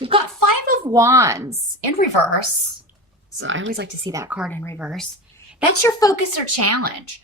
We've got Five of Wands in reverse. So I always like to see that card in reverse. That's your focus or challenge.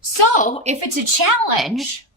So if it's a challenge,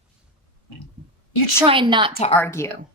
you're trying not to argue.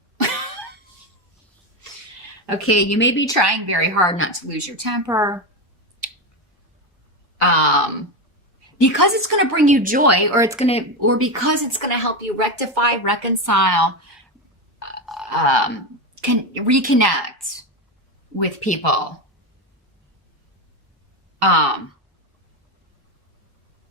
Okay, you may be trying very hard not to lose your temper. Because it's going to bring you joy, or because it's going to help you rectify, reconcile, can reconnect with people. And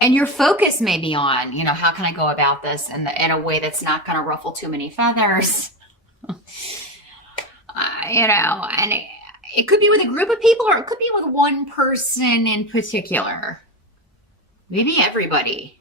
your focus may be on, how can I go about this in a way that's not going to ruffle too many feathers? And it could be with a group of people, or it could be with one person in particular. Maybe everybody.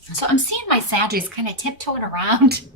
So I'm seeing my Sagittarius kind of tiptoeing around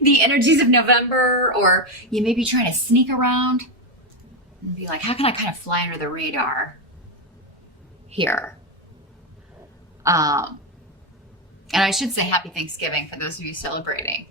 the energies of November, or you may be trying to sneak around and be like, how can I kind of fly under the radar here? And I should say happy Thanksgiving for those of you celebrating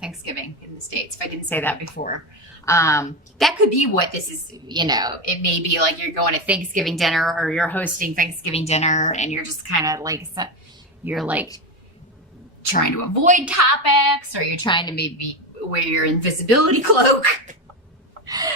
Thanksgiving in the States, if I didn't say that before. That could be what this is, it may be like you're going to Thanksgiving dinner, or you're hosting Thanksgiving dinner, and you're just kind of like, you're like trying to avoid topics, or you're trying to maybe wear your invisibility cloak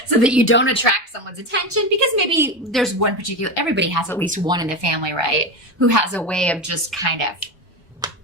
so that you don't attract someone's attention, because maybe there's one particular, everybody has at least one in the family, right, who has a way of just kind of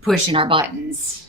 pushing our buttons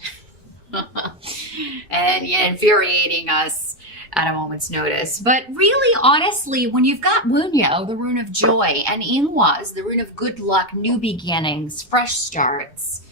and infuriating us at a moment's notice. But really, honestly, when you've got Wunyo, the rune of joy, and Inwas, the rune of good luck, new beginnings, fresh starts,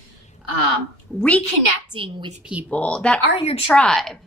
reconnecting with people that are your tribe,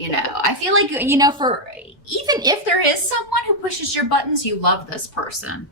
I feel like, for even if there is someone who pushes your buttons, you love this person.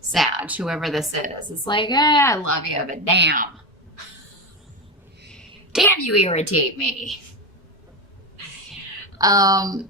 Sag, whoever this is. It's like, I love you, but damn. Damn, you irritate me. But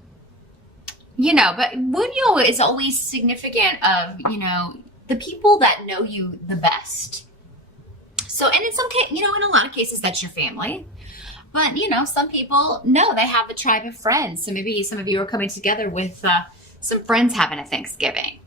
Wunyo is always significant of, the people that know you the best. So, and in some case, in a lot of cases, that's your family. But, some people know they have a tribe of friends. So maybe some of you are coming together with some friends having a Thanksgiving.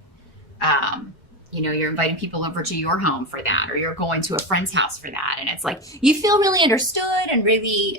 You're inviting people over to your home for that, or you're going to a friend's house for that. And it's like, you feel really understood and really,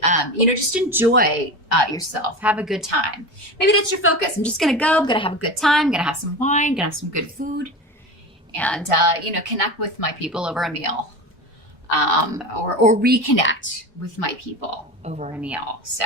just enjoy yourself. Have a good time. Maybe that's your focus. I'm just going to go. I'm going to have a good time. I'm going to have some wine. Going to have some good food. And, connect with my people over a meal. Or reconnect with my people over a meal. So,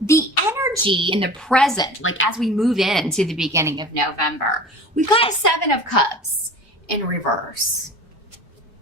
the energy in the present, like as we move into the beginning of November, we've got a Seven of Cups in reverse.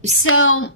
So,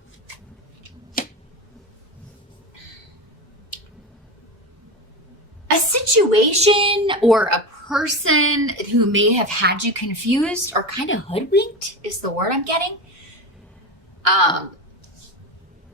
a situation or a person who may have had you confused or kind of hoodwinked is the word I'm getting.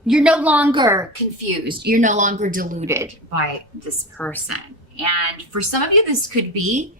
You're no longer confused. You're no longer deluded by this person. And for some of you, this could be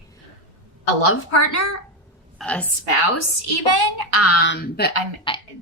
a love partner, a spouse even. But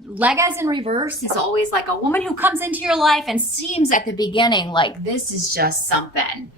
Legas in reverse is always like a woman who comes into your life and seems at the beginning like this is just something.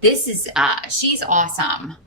This is, she's awesome.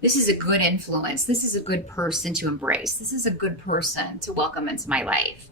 This is a good influence. This is a good person to embrace. This is a good person to welcome into my life.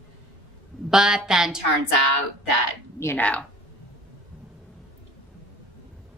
But then turns out that,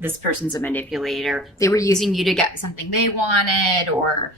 this person's a manipulator. They were using you to get something they wanted, or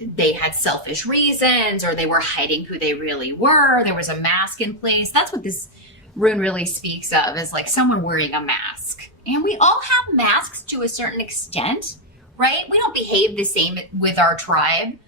they had selfish reasons, or they were hiding who they really were. There was a mask in place. That's what this rune really speaks of, is like someone wearing a mask. And we all have masks to a certain extent, right? We don't behave the same with our tribe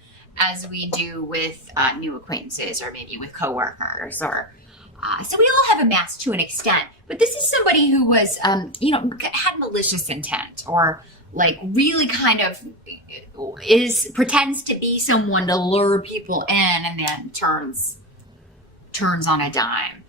as we do with new acquaintances, or maybe with coworkers, or so we all have a mask to an extent. But this is somebody who was, had malicious intent, or like really kind of pretends to be someone to lure people in, and then turns on a dime.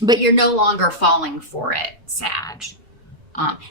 But you're no longer falling for it, Sag.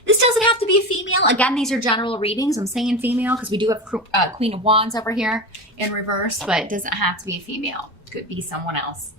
This doesn't have to be a female. Again, these are general readings. I'm saying female because we do have Queen of Wands over here in reverse, but it doesn't have to be a female. It could be someone else.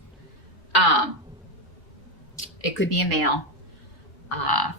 It could be a male.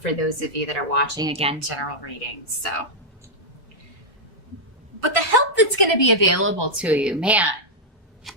For those of you that are watching, again, general readings. So, but the help that's going to be available to you, man.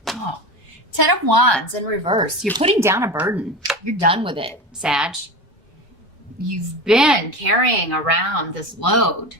Oh, 10 of Wands in reverse. You're putting down a burden. You're done with it, Sag. You've been carrying around this load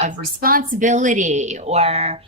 of responsibility or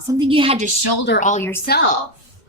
something you had to shoulder all yourself.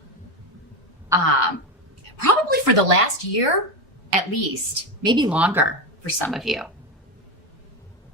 Probably for the last year, at least, maybe longer for some of you.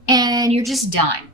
And you're just done.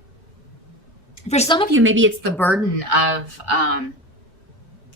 For some of you, maybe it's the burden of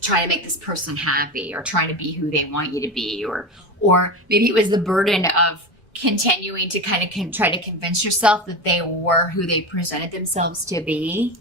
trying to make this person happy or trying to be who they want you to be, or maybe it was the burden of continuing to kind of try to convince yourself that they were who they presented themselves to be.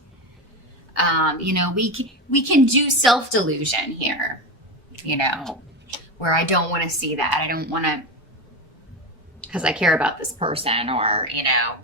You know, we can do self-delusion here, you know, where I don't want to see that. I don't want to, because I care about this person, or, you know,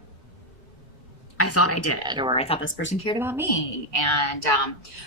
I thought I did, or I thought this person cared about me. And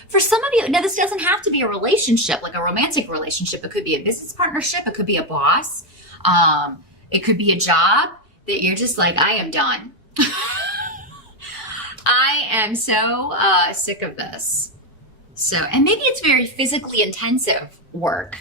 for some of you, now this doesn't have to be a relationship, like a romantic relationship. It could be a business partnership. It could be a boss. It could be a job that you're just like, I am done. I am so sick of this. So, and maybe it's very physically intensive work,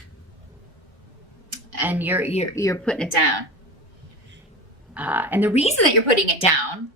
and you're putting it down. And the reason that you're putting it down,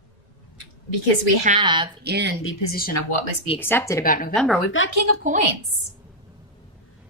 because we have in the position of what must be accepted about November, we've got King of Coins.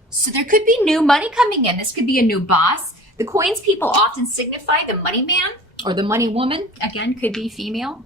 So there could be new money coming in. This could be a new boss. The coins people often signify the money man or the money woman. Again, could be female.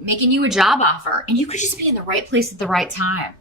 Making you a job offer. And you could just be in the right place at the right time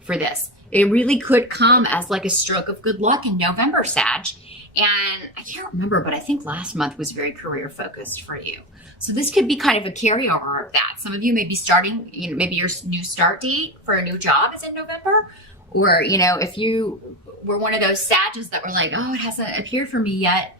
for this. It really could come as like a stroke of good luck in November, Sag. And I can't remember, but I think last month was very career focused for you. So this could be kind of a carryover of that. Some of you may be starting, you know, maybe your new start date for a new job is in November. Or, you know, if you were one of those Sages that were like, oh, it hasn't appeared for me yet,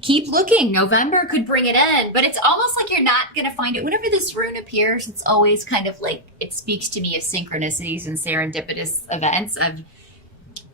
keep looking. November could bring it in, but it's almost like you're not going to find it. Whenever this rune appears, it's always kind of like, it speaks to me of synchronicities and serendipitous events of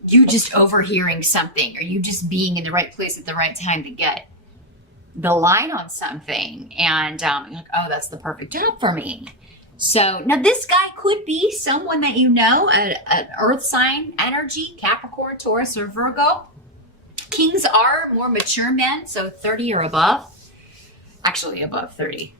you just overhearing something, or you just being in the right place at the right time to get the line on something. And you're like, oh, that's the perfect job for me. So now this guy could be someone that you know, an earth sign energy, Capricorn, Taurus, or Virgo. Kings are more mature men, so 30 or above. Actually, above 30.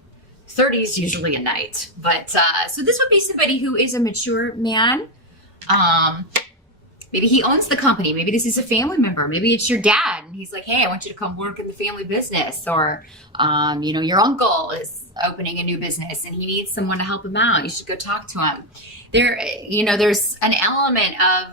30 is usually a knight. But so this would be somebody who is a mature man. Maybe he owns the company. Maybe this is a family member. Maybe it's your dad, and he's like, hey, I want you to come work in the family business. Or, you know, your uncle is opening a new business and he needs someone to help him out. You should go talk to him. There, you know, there's an element of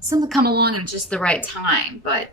someone come along at just the right time. But,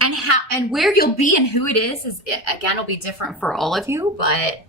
and where you'll be and who it is again, will be different for all of you. But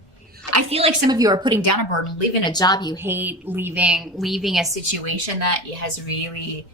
I feel like some of you are putting down a burden, leaving a job you hate, leaving a situation that has really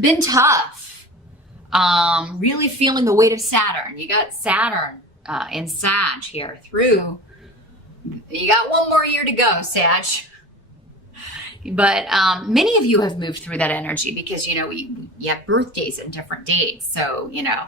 been tough. Really feeling the weight of Saturn. You got Saturn in Sag here through. You got one more year to go, Sag. But many of you have moved through that energy because, you know, you have birthdays and different dates. So, you know,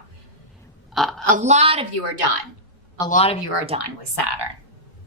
a lot of you are done. A lot of you are done with Saturn.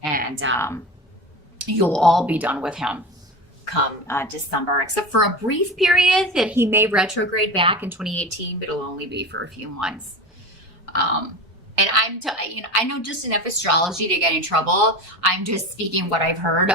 And you'll all be done with him come December, except for a brief period that he may retrograde back in 2018, but it'll only be for a few months. And you know, I know just enough astrology to get in trouble. I'm just speaking what I've heard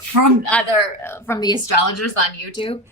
from the astrologers on YouTube.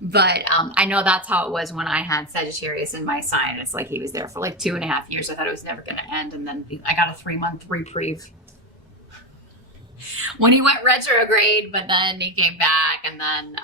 But I know that's how it was when I had Sagittarius in my sign. It's like he was there for like 2.5 years. I thought it was never going to end. And then I got a 3-month reprieve when he went retrograde, but then he came back, and then,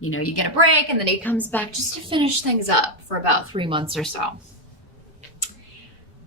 you know, you get a break, and then he comes back just to finish things up for about 3 months or so.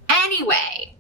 Anyway,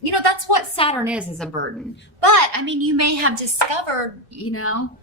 you know, that's what Saturn is a burden. But, I mean, you may have discovered, you know,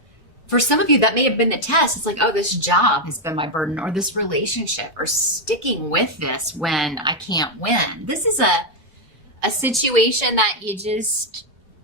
For some of you, that may have been the test. It's like, oh, this job has been my burden, or this relationship, or sticking with this when I can't win. This is a situation that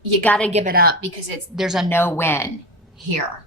you got to give it up because there's a no-win here.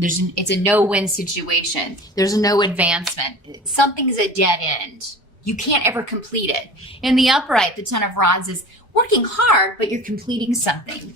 It's a no-win situation. There's no advancement. Something's a dead end. You can't ever complete it. In the upright, the Ten of Rods is working hard, but you're completing something.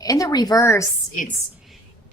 In the reverse, it's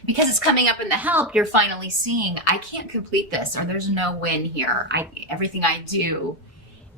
because it's coming up in the help, you're finally seeing, I can't complete this, or there's no win here. Everything I do,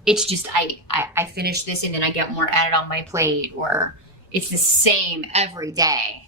it's just, I finish this and then I get more added on my plate, or it's the same every day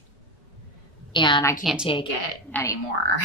and I can't take it anymore.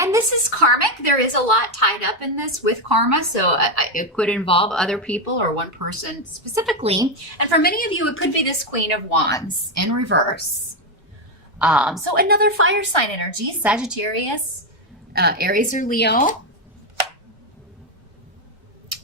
And this is karmic. There is a lot tied up in this with karma. So it could involve other people or one person specifically. And for many of you, it could be this Queen of Wands in reverse. So another fire sign energy, Sagittarius, Aries or Leo.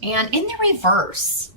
And in the reverse,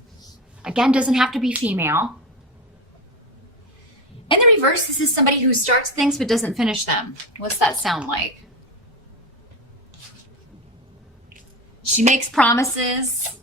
again, doesn't have to be female. In the reverse, this is somebody who starts things but doesn't finish them. What's that sound like? She makes promises,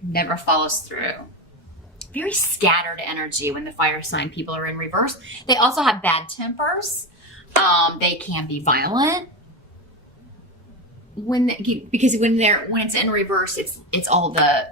never follows through. Very scattered energy when the fire sign people are in reverse. They also have bad tempers. They can be violent. Because when it's in reverse, it's all the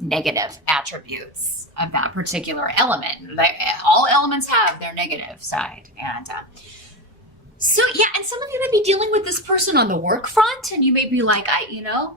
negative attributes of that particular element. All elements have their negative side, and so yeah. And some of you may be dealing with this person on the work front, and you may be like,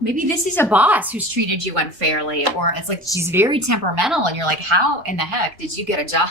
maybe this is a boss who's treated you unfairly, or it's like she's very temperamental, and you're like, how in the heck did you get a job?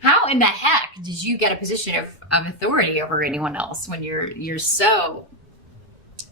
How in the heck did you get a position of authority over anyone else when you're so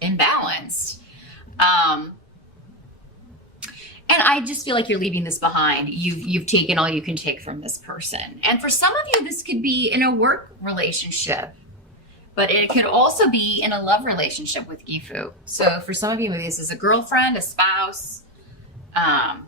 imbalanced? And I just feel like you're leaving this behind. You've taken all you can take from this person. And for some of you, this could be in a work relationship, but it could also be in a love relationship with Gifu. So for some of you, maybe this is a girlfriend, a spouse, and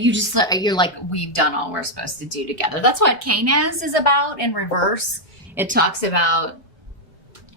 you're like, we've done all we're supposed to do together. That's what Canes is about in reverse. It talks about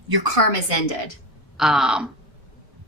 your karma's ended.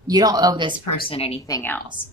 You don't owe this person anything else.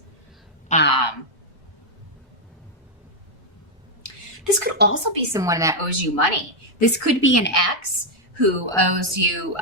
This could also be someone that owes you money. This could be an ex who owes you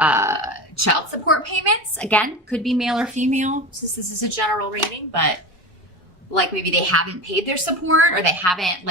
child support payments. Again, could be male or female. This is a general reading, but like maybe they haven't paid their support, or they haven't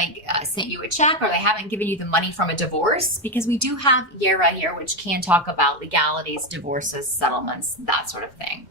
sent you a check, or they haven't given you the money from a divorce, because we do have Yera here, which can talk about legalities, divorces, settlements, that sort of thing.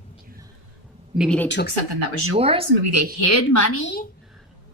Maybe they took something that was yours. Maybe they hid money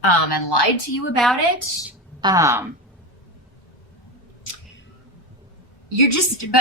and lied to you about it. But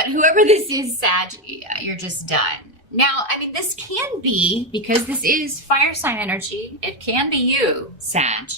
whoever this is, Sag, you're just done. Now, I mean, this can be, because this is fire sign energy, it can be you, Sag.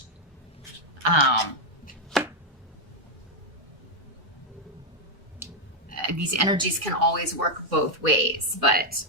These energies can always work both ways, but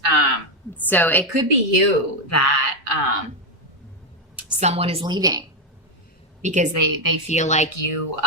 so it could be you that someone is leaving because they feel like you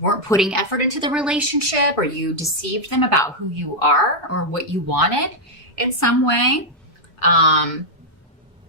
weren't putting effort into the relationship, or you deceived them about who you are or what you wanted in some way.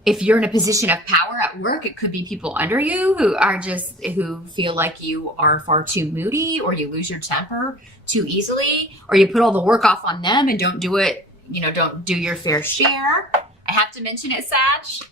If you're in a position of power at work, it could be people under you who feel like you are far too moody, or you lose your temper too easily, or you put all the work off on them and don't do it, don't do your fair share. I have to mention it, Sag,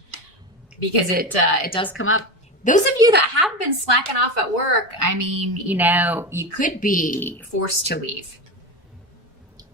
because it does come up. Those of you that have been slacking off at work, I mean, you could be forced to leave.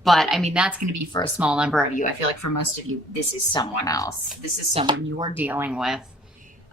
But I mean, that's going to be for a small number of you. I feel like for most of you, this is someone else. This is someone you're dealing with.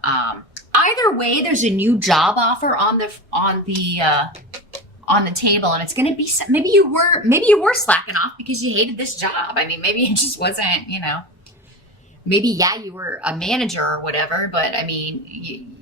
Either way, there's a new job offer on the table, and it's going to be, maybe you were slacking off because you hated this job. I mean, maybe it just wasn't, maybe, you were a manager or whatever, but I mean,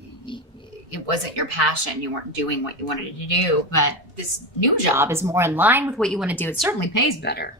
it wasn't your passion. You weren't doing what you wanted to do, but this new job is more in line with what you want to do. It certainly pays better.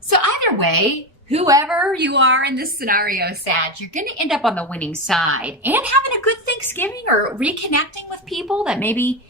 So either way, whoever you are in this scenario, Sag, you're going to end up on the winning side and having a good Thanksgiving or reconnecting with people that maybe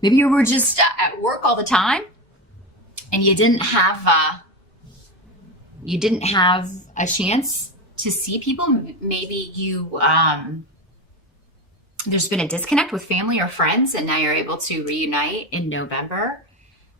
you were just at work all the time and you didn't have a chance to see people. Maybe you there's been a disconnect with family or friends, and now you're able to reunite in November.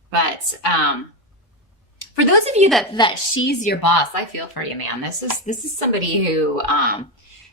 But for those of you that she's your boss, I feel for you, man. This is somebody who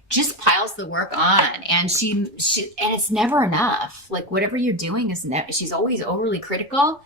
just piles the work on, and she and it's never enough. Like whatever you're doing is she's always overly critical.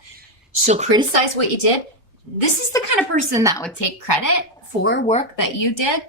She'll criticize what you did. This is the kind of person that would take credit for work that you did.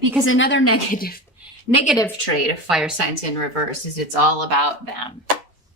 Because another negative trait of fire signs in reverse is it's all about them.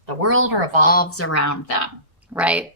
The world revolves around them, right?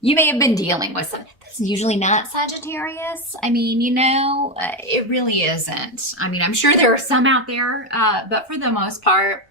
You may have been dealing with some. That's usually not Sagittarius. I mean, it really isn't. I mean, I'm sure there are some out there, but for the most part,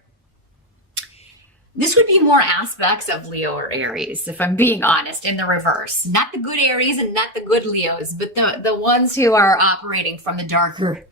this would be more aspects of Leo or Aries, if I'm being honest, in the reverse. Not the good Aries and not the good Leos, but the ones who are operating from the darker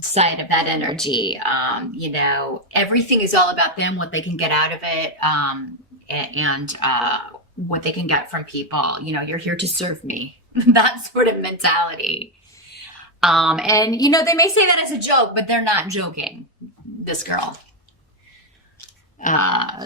side of that energy. Everything is all about them, what they can get out of it, and what they can get from people. You're here to serve me. That sort of mentality. And they may say that as a joke, but they're not joking. This girl.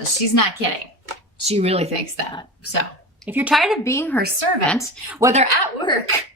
She's not kidding. She really thinks that. So if you're tired of being her servant, whether at work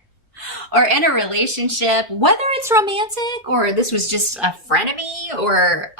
or in a relationship, whether it's romantic or this was just a frenemy or,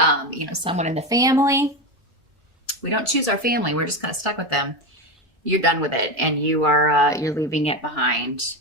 someone in the family, we don't choose our family. We're just kind of stuck with them. You're done with it and you're leaving it behind.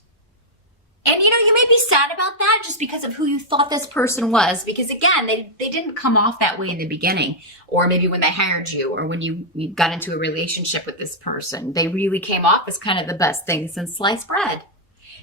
And, you may be sad about that just because of who you thought this person was. Because, again, they didn't come off that way in the beginning. Or maybe when they hired you or when you got into a relationship with this person. They really came off as kind of the best thing since sliced bread.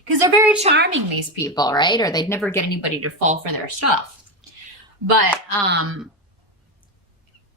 Because they're very charming, these people, right? Or they'd never get anybody to fall for their stuff. But,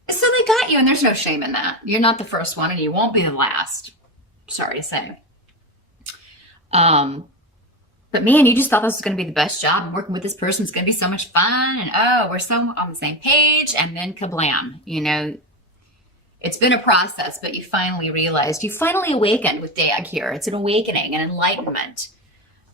so they got you, and there's no shame in that. You're not the first one, and you won't be the last. Sorry to say. But man, you just thought this was going to be the best job, and working with this person is going to be so much fun, and we're so on the same page, and then kablam. It's been a process, but you finally realized, you finally awakened with Dag here. It's an awakening, an enlightenment.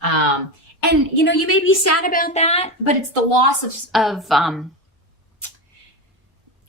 And you may be sad about that, but it's the loss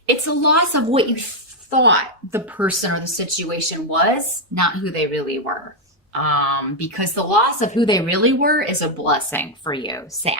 it's a loss of what you thought the person or the situation was, not who they really were. Because the loss of who they really were is a blessing for you, Sag.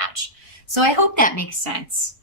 So I hope that makes sense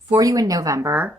for you in November.